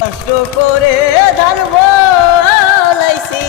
কষ্ট করে ধান ফলাইছি,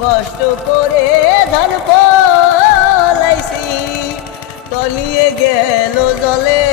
কষ্ট করে ধান ফলাইছি, তলিয়ে গেল জলে।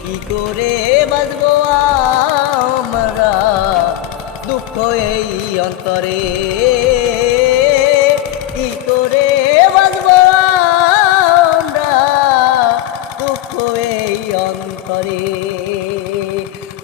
কি করে বাঁচবো আমরা দুঃখ এই অন্তরে, কি করে বাঁচবো আমরা দুঃখ এই অন্তরে।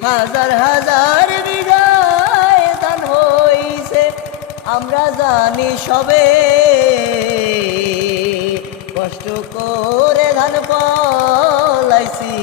হাজার হাজার বিঘায় ধান হইছে আমরা জানি সবে, কষ্ট করে ধান ফলাইছি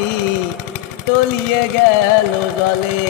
তলিয়ে গেল জলে।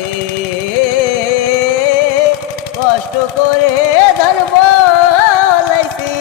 কষ্ট করে ধান ফলাইছি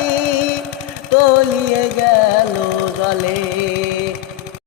তলিয়ে গেল জলে।